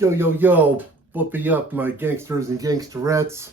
Yo, yo, yo, whoopee up my gangsters and gangsterettes.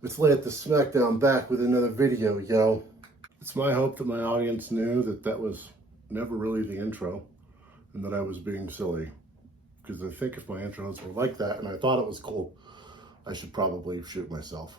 Let's lay at the smackdown back with another video, yo. It's my hope that my audience knew that that was never really the intro and that I was being silly. Because I think if my intros were like that and I thought it was cool, I should probably shoot myself.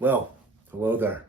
Well, hello there.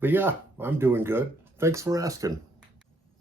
But yeah, I'm doing good. Thanks for asking.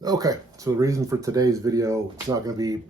Okay, so the reason for today's video, it's not going to be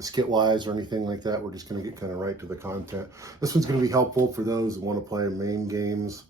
skit-wise or anything like that. We're just going to get kind of right to the content. This one's going to be helpful for those who want to play main games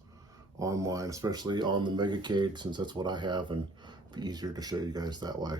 online, especially on the megacade, since that's what I have, and it'd be easier to show you guys that way.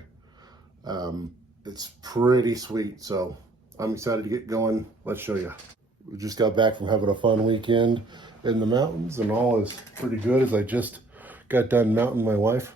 It's pretty sweet, so I'm excited to get going. Let's show you. We just got back from having a fun weekend in the mountains, and all is pretty good, as I just got done mounting my wife.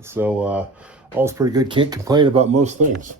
So all's pretty good. Can't complain about most things.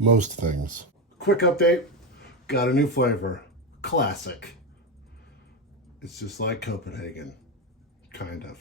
Most things. Quick update. Got a new flavor. Classic. It's just like Copenhagen. Kind of.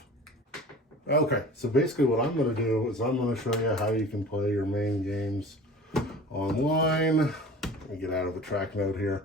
Okay, so basically what I'm going to do is I'm going to show you how you can play your main games online. Let me get out of the track mode here.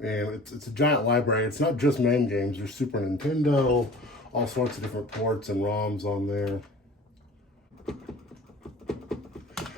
And it's a giant library. It's not just main games. There's Super Nintendo, all sorts of different ports and ROMs on there.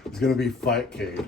It's going to be fightcade.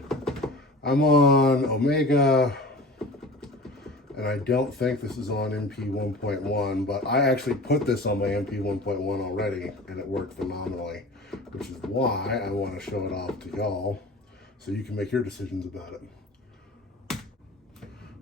I'm on Omega, and I don't think this is on MP 1.1, but I actually put this on my MP 1.1 already, and it worked phenomenally, which is why I want to show it off to y'all so you can make your decisions about it.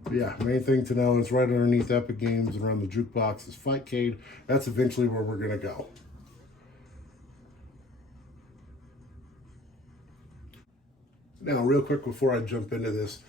But yeah, main thing to know is right underneath Epic Games, around the jukebox, is fightcade. That's eventually where we're going to go. Now, real quick before I jump into this,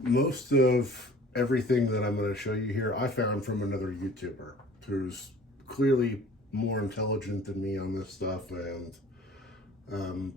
most of everything that I'm going to show you here, I found from another YouTuber who's clearly more intelligent than me on this stuff and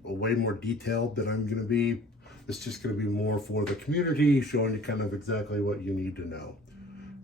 way more detailed than I'm going to be. It's just going to be more for the community, showing you kind of exactly what you need to know.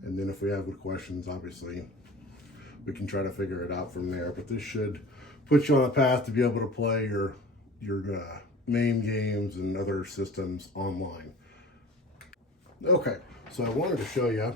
And then if we have good questions, obviously, we can try to figure it out from there. But this should put you on a path to be able to play your main games and other systems online. Okay, so I wanted to show you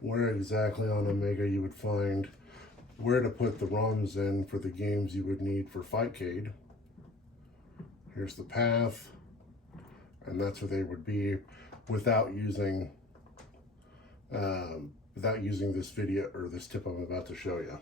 where exactly on Omega you would find where to put the ROMs in for the games you would need for fightcade. Here's the path, and that's where they would be without using this video or this tip I'm about to show you.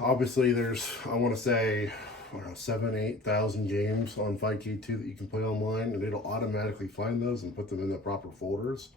Obviously, there's, I want to say, around 7,000-8,000 games on fightcade 2 that you can play online, and it'll automatically find those and put them in the proper folders.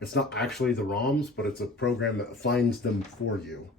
It's not actually the ROMs, but it's a program that finds them for you.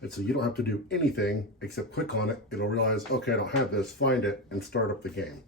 And so you don't have to do anything except click on it. It'll realize, okay, I don't have this, find it, and start up the game.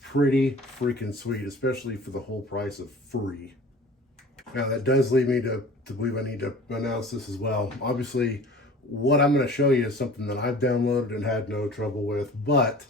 Pretty freaking sweet, especially for the whole price of free. Now, that does lead me to believe I need to announce this as well. Obviously, what I'm going to show you is something that I've downloaded and had no trouble with, but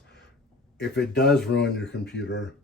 if it does ruin your computer,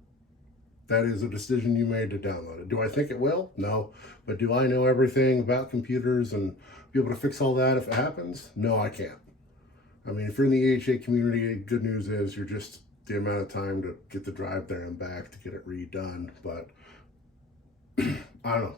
that is a decision you made to download it. Do I think it will? No. But do I know everything about computers and be able to fix all that if it happens? No, I can't. I mean, if you're in the AHA community, good news is you're just the amount of time to get the drive there and back to get it redone. But I don't know.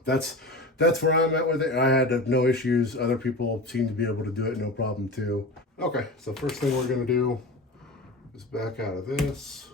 that's where I'm at with it. I had no issues. Other people seem to be able to do it no problem too. Okay, so first thing we're gonna do is back out of this.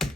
And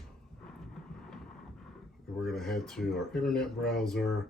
we're gonna head to our internet browser.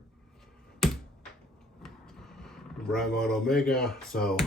I'm on Omega, so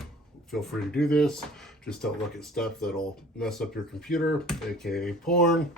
feel free to do this. Just don't look at stuff that'll mess up your computer, aka porn.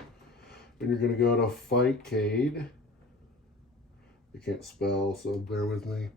And you're gonna go to fightcade. I can't spell, so bear with me.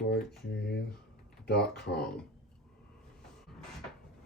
Fightcade.com.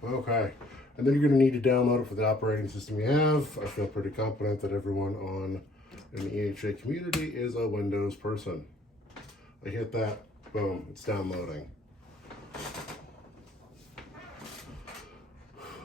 Okay, and then you're gonna need to download it for the operating system you have. I feel pretty confident that everyone in the EHA community is a Windows person. I hit that, boom, it's downloading.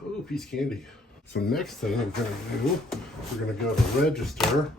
Oh, piece of candy. So next thing we're gonna do, we're gonna go to register.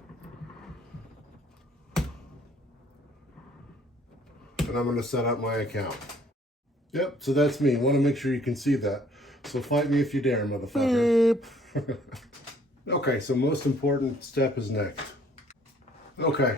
And I'm gonna set up my account. Yep, so that's me. Want to make sure you can see that. So fight me if you dare, motherfucker. Okay, so most important step is next. Okay,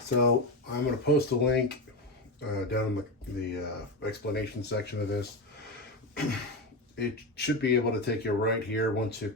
so I'm gonna post a link down in the explanation section of this. It should be able to take you right here. Once you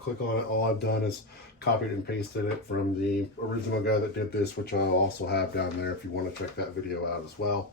click on it, all I've done is copied and pasted it from the original guy that did this, which I'll also have down there if you want to check that video out as well.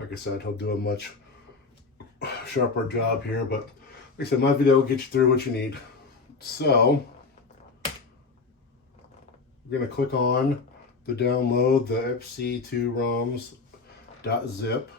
Like I said, he'll do a much sharper job here, but like I said, my video will get you through what you need. So we're going to click on the download the fc2roms.zip.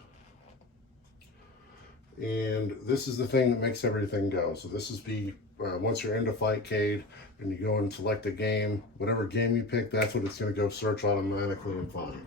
And this is the thing that makes everything go. So this is the, once you're into fightcade and you go and select a game, whatever game you pick, that's what it's going to go search automatically and find.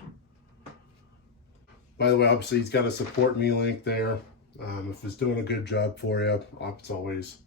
By the way, obviously he's got a support me link there. If it's doing a good job for you, it's always,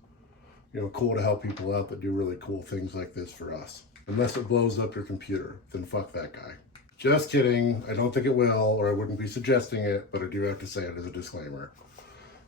cool to help people out that do really cool things like this for us. Unless it blows up your computer, then fuck that guy. Just kidding. I don't think it will, or I wouldn't be suggesting it, but I do have to say it as a disclaimer.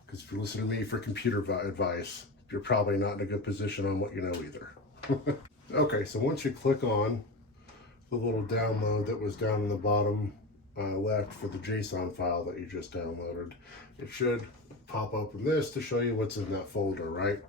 Because if you listen to me for computer advice, you're probably not in a good position on what you know either. Okay, so once you click on the little download that was down in the bottom left for the JSON file that you just downloaded, it should pop open this to show you what's in that folder, right?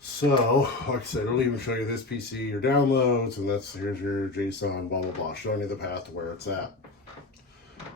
So, like I said, it'll even show you this PC, your downloads, and here's your JSON, blah, blah, blah, showing you the path to where it's at.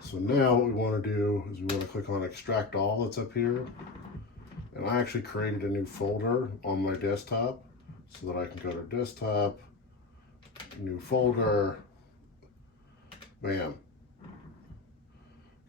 So now what we want to do is we want to click on extract all that's up here. And I actually created a new folder on my desktop so that I can go to desktop, new folder, bam.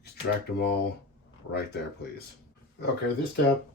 Extract them all right there, please. Okay, this step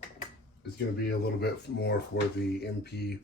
is going to be a little bit more for the MP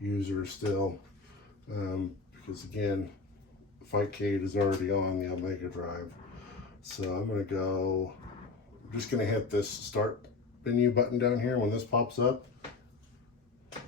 user still, because again, fightcade is already on the Omega drive. So I'm going to I'm just going to hit this start menu button down here. When this pops up, I'm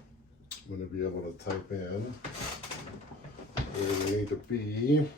going to be able to type in where we need to be.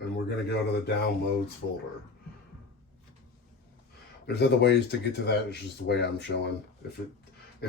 And we're going to go to the downloads folder. There's other ways to get to that. It's just the way I'm showing. If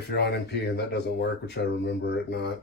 you're on MP and that doesn't work, which I remember it not,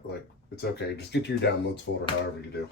it's okay. Just get to your downloads folder however you do.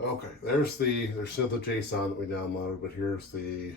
Okay, there's still the JSON that we downloaded, but here's the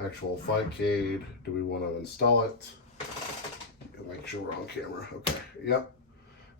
actual fightcade. Do we want to install it? Make sure we're on camera. Okay, yep.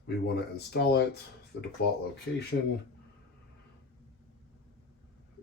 We want to install it. The default location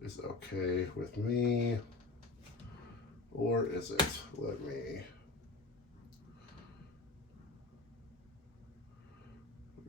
is okay with me. Or is it? We're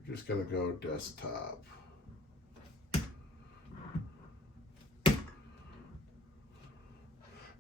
just going to go desktop.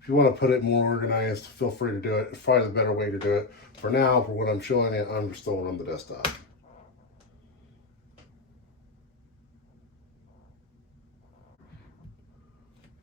If you want to put it more organized, feel free to do it. It's probably the better way to do it. For now, for what I'm showing you, I'm just throwing on the desktop.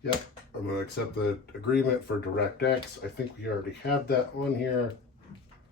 Yep, I'm going to accept the agreement for DirectX. I think we already have that on here.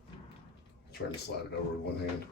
I'm trying to slide it over with one hand.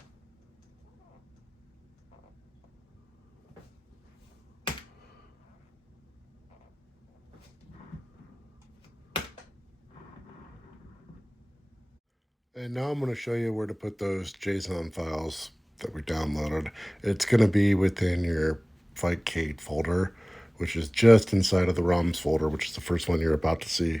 And now I'm going to show you where to put those JSON files that we downloaded. It's going to be within your fightcade folder, which is just inside of the ROMs folder, which is the first one you're about to see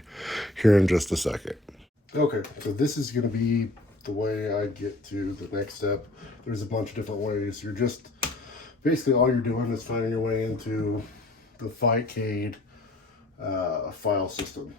here in just a second. Okay, so this is going to be the way I get to the next step. There's a bunch of different ways. You're just, basically all you're doing is finding your way into the fightcade file system.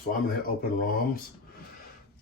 So I'm going to hit open ROMs.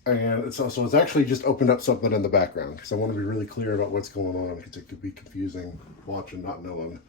And it's actually just opened up something in the background because I want to be really clear about what's going on because it could be confusing watching, not knowing.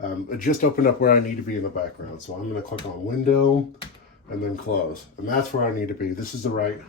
It just opened up where I need to be in the background. So I'm going to click on Window and then Close. And that's where I need to be. This is the right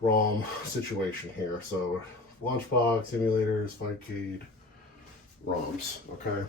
ROM situation here. So Launchbox, emulators, fightcade, ROMs. Okay.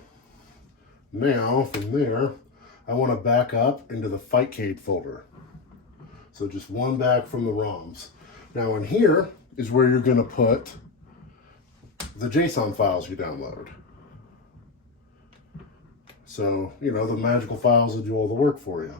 Now from there, I want to back up into the fightcade folder. So just one back from the ROMs. Now in here is where you're going to put the JSON files you downloaded. So, you know, the magical files that do all the work for you.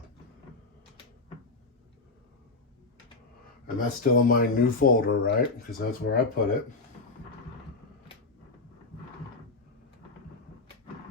And that's still in my new folder, right? Because that's where I put it.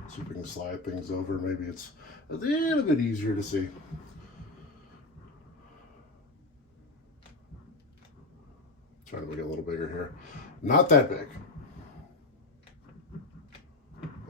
So we can slide things over. Maybe it's a little bit easier to see. Trying to make it a little bigger here. Not that big.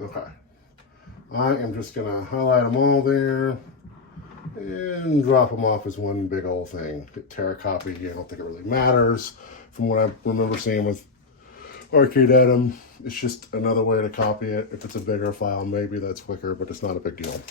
Okay. I am just going to highlight them all there and drop them off as one big old thing. Hit tear copy. I don't think it really matters. From what I remember seeing with Arcade Atom, it's just another way to copy it. If it's a bigger file, maybe that's quicker, but it's not a big deal.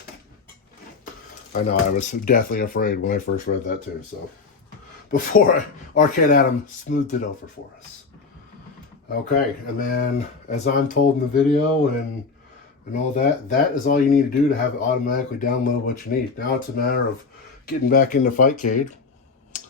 I know I was deathly afraid when I first read that too, so. Before Arcade Atom smoothed it over for us. Okay, and then as I'm told in the video and all that, that is all you need to do to have it automatically download what you need. Now it's a matter of getting back into fightcade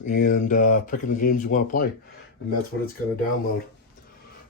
and picking the games you want to play. And that's what it's going to download.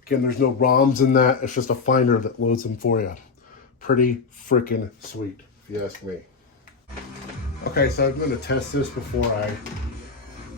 Again, there's no ROMs in that. It's just a finder that loads them for you. Pretty freaking sweet, if you ask me. Okay, so I'm going to test this before I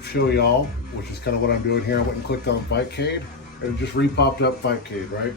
show y'all, which is kind of what I'm doing here. I went and clicked on fightcade and it just re-popped up fightcade, right?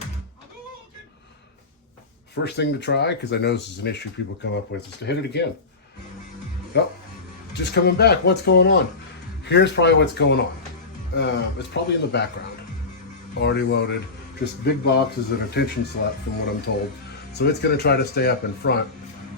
First thing to try, because I know this is an issue people come up with, is to hit it again. Oh, just coming back. What's going on? Here's probably what's going on. It's probably in the background. Already loaded. Just big boxes and attention slap from what I'm told. So it's going to try to stay up in front.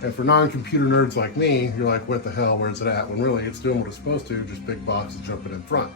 And for non-computer nerds like me, you're like, what the hell, where's it at? When really it's doing what it's supposed to, just big boxes jumping in front.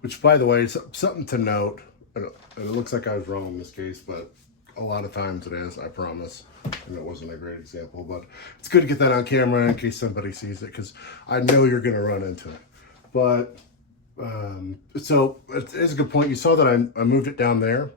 Which, by the way, is something to note. And it looks like I was wrong in this case, but a lot of times it is, I promise. And it wasn't a great example, but it's good to get that on camera in case somebody sees it, because I know you're going to run into it. But, so it's a good point. You saw that I moved it down there.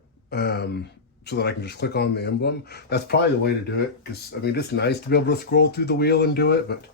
So that I can just click on the emblem. That's probably the way to do it, because I mean it's nice to be able to scroll through the wheel and do it, but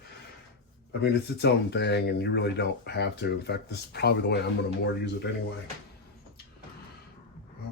I mean it's its own thing and you really don't have to. In fact, this is probably the way I'm going to more use it anyway.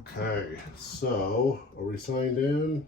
Okay, so are we signed in?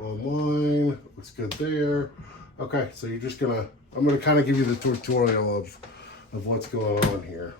Online, looks good there. Okay, so you're just gonna, I'm gonna kind of give you the tutorial of what's going on here.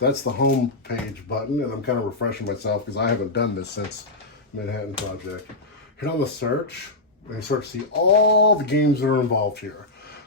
That's the home page button, and I'm kind of refreshing myself because I haven't done this since Manhattan Project. Hit on the search, and you start to see all the games that are involved here.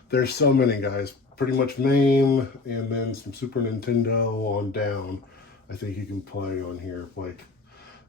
There's so many, guys. Pretty much MAME, and then some Super Nintendo on down. I think you can play on here. Like,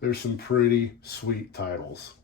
there's some pretty sweet titles.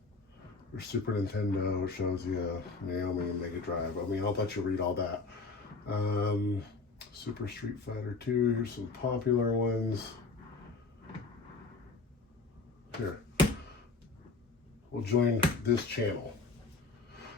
There's Super Nintendo, shows you Naomi and Mega Drive. I mean, I'll let you read all that. Super Street Fighter 2, here's some popular ones. Here, we'll join this channel.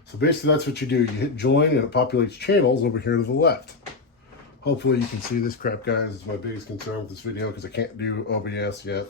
So basically that's what you do. You hit join and it populates channels over here to the left. Hopefully you can see this crap, guys. It's my biggest concern with this video because I can't do OBS yet.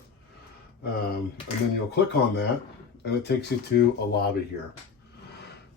And then you'll click on that and it takes you to a lobby here.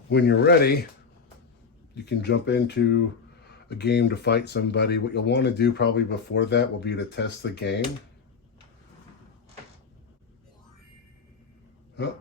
When you're ready, you can jump into a game to fight somebody. What you'll want to do probably before that will be to test the game. Oh.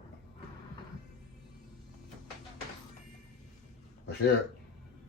I hear it.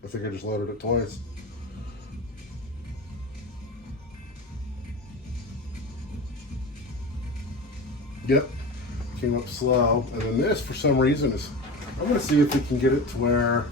I think I just loaded it twice. Yep, came up slow. And then this, for some reason, is, I'm gonna see if we can get it to where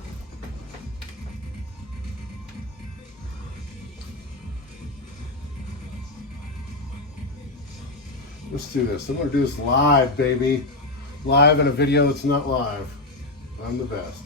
let's do this. I'm gonna do this live, baby. Live in a video that's not live. I'm the best.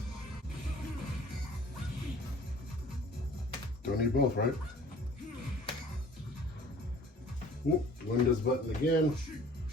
Don't need both, right? Oop, Windows button again.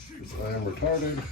Because I am retarded.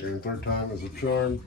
And third time is a charm.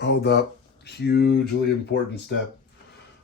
Hold up. Hugely important step.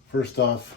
First off,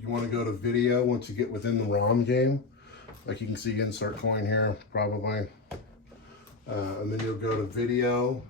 you want to go to video once you get within the ROM game. Like you can see, insert coin here, probably. And then you'll go to video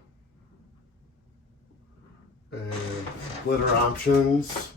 and splitter options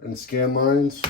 and scan lines.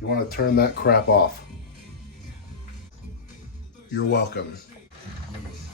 You want to turn that crap off. You're welcome.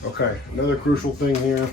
Okay, another crucial thing here,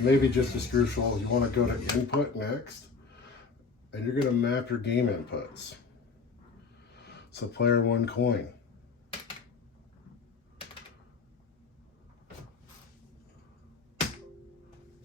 maybe just as crucial, you want to go to input next, and you're going to map your game inputs. So player one coin.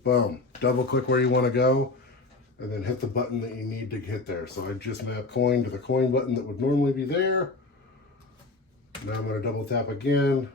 Boom. Double click where you want to go, and then hit the button that you need to hit there. So I just mapped coin to the coin button that would normally be there. Now I'm going to double tap again.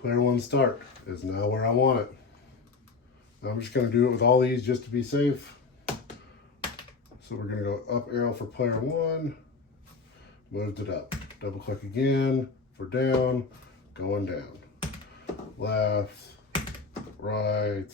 Player one start is now where I want it. Now I'm just going to do it with all these just to be safe. So we're going to go up arrow for player one. Moved it up. Double click again for down. Going down. Left. Right.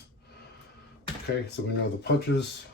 Okay, so we know the punches.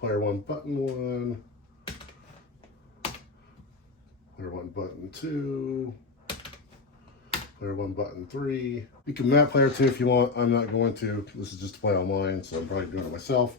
Player one button one. Player one button two. Player one button three. You can map player two if you want. I'm not going to. This is just to play online, so I'm probably doing it myself.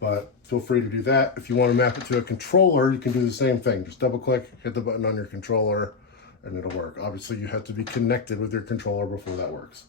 But feel free to do that. If you want to map it to a controller, you can do the same thing. Just double click, hit the button on your controller, and it'll work. Obviously, you have to be connected with your controller before that works.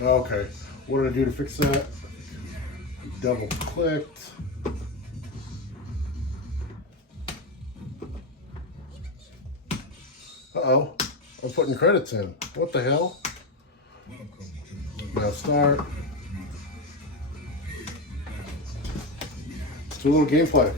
Okay, what did I do to fix that? Double clicked. Uh-oh, I'm putting credits in. What the hell? Now start. Let's do a little gameplay.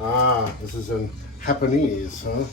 Ah, this is in Japanese, huh?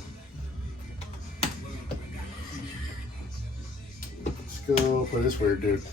Let's go play this weird dude.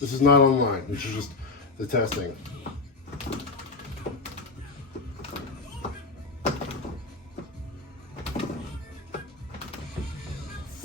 This is not online. This is just the testing.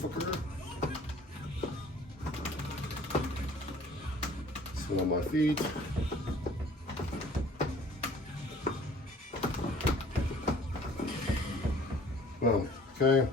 Fucker. Swing on my feet. Boom. Okay.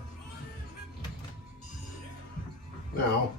Now,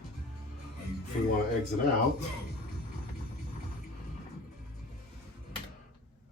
if we want to exit out,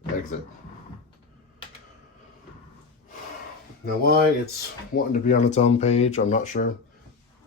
exit. Now why it's wanting to be on its own page, I'm not sure.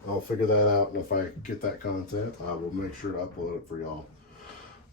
I'll figure that out, and if I get that content, I will make sure to upload it for y'all.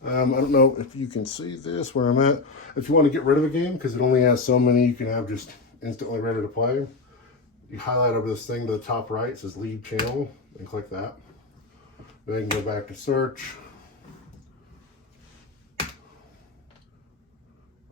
I don't know if you can see this where I'm at. If you want to get rid of a game, because it only has so many you can have just instantly ready to play, you highlight over this thing to the top right, it says leave channel, and click that. Then you can go back to search.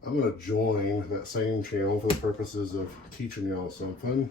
I'm going to join that same channel for the purposes of teaching y'all something.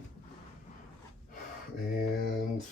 And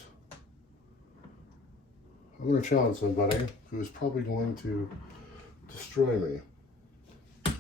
I'm going to challenge somebody who is probably going to destroy me. I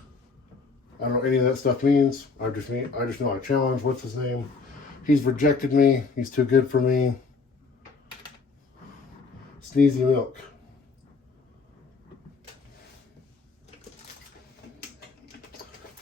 don't know what any of that stuff means. I just know I challenge. What's his name? He's rejected me. He's too good for me. Sneezy Milk.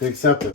They accept it.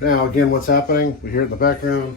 Now, again, what's happening? We hear it in the background.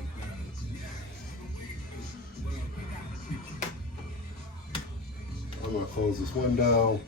I'm going to close this window,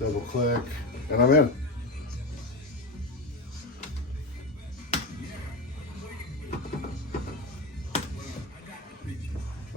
double click, and I'm in.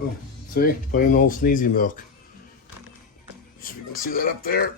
Oh, see? Playing the old sneezy milk. So you can see that up there.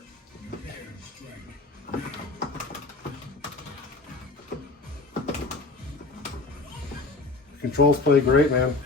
Controls play great, man.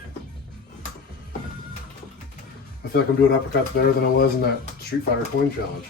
I feel like I'm doing uppercuts better than I was in that Street Fighter Coin Challenge.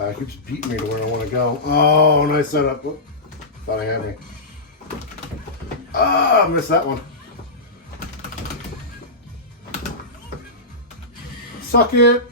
It keeps beating me to where I want to go. Oh, nice setup. Whoop. Thought I had me. Ah, I missed that one. Suck it.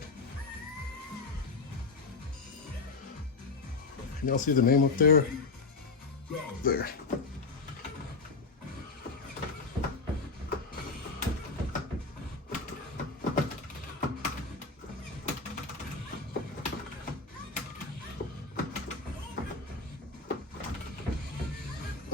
Can y'all see the name up there? There.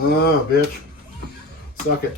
Oh, bitch. Suck it.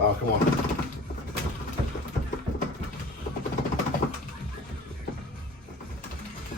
Oh, come on.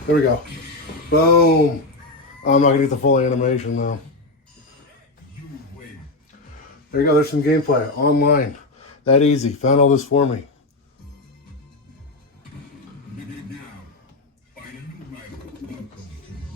There we go. Boom. Oh, I'm not going to get the full animation, though. There you go. There's some gameplay online. That easy. Found all this for me.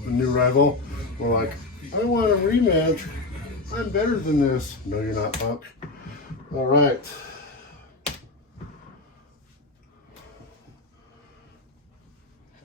A new rival. We're like, I want a rematch. I'm better than this. No, you're not, punk. All right.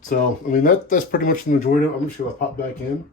So, I mean, that's pretty much the majority of it. I'm just going to pop back in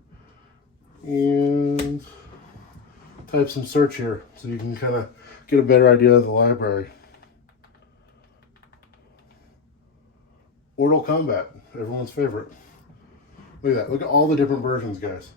and type some search here so you can kind of get a better idea of the library. Mortal Kombat, everyone's favorite. Look at that. Look at all the different versions, guys.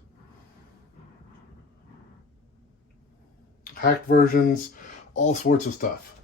Hacked versions, all sorts of stuff.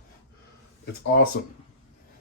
It's awesome.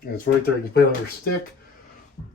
And it's right there. You can play it on your stick,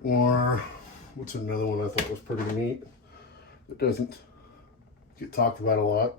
or what's another one I thought was pretty neat? It doesn't get talked about a lot.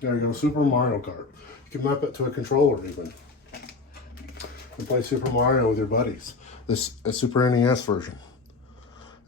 There you go, Super Mario Kart. You can map it to a controller even. You can play Super Mario with your buddies. This a Super NES version.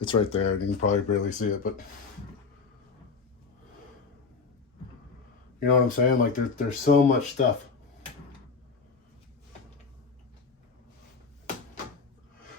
It's right there. You can probably barely see it, but you know what I'm saying? Like there's so much stuff.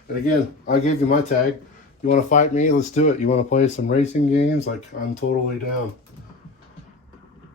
And again, I gave you my tag. You want to fight me? Let's do it. You want to play some racing games? Like, I'm totally down.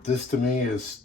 This to me is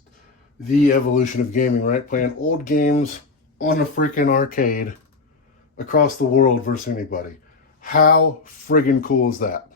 the evolution of gaming, right? Playing old games on a freaking arcade across the world versus anybody. How friggin' cool is that?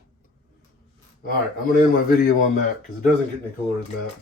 Alright, I'm going to end my video on that because it doesn't get any cooler than that.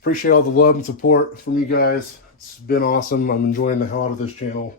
Appreciate all the love and support from you guys. It's been awesome. I'm enjoying the hell out of this channel.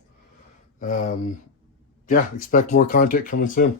Yeah, expect more content coming soon.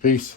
Peace.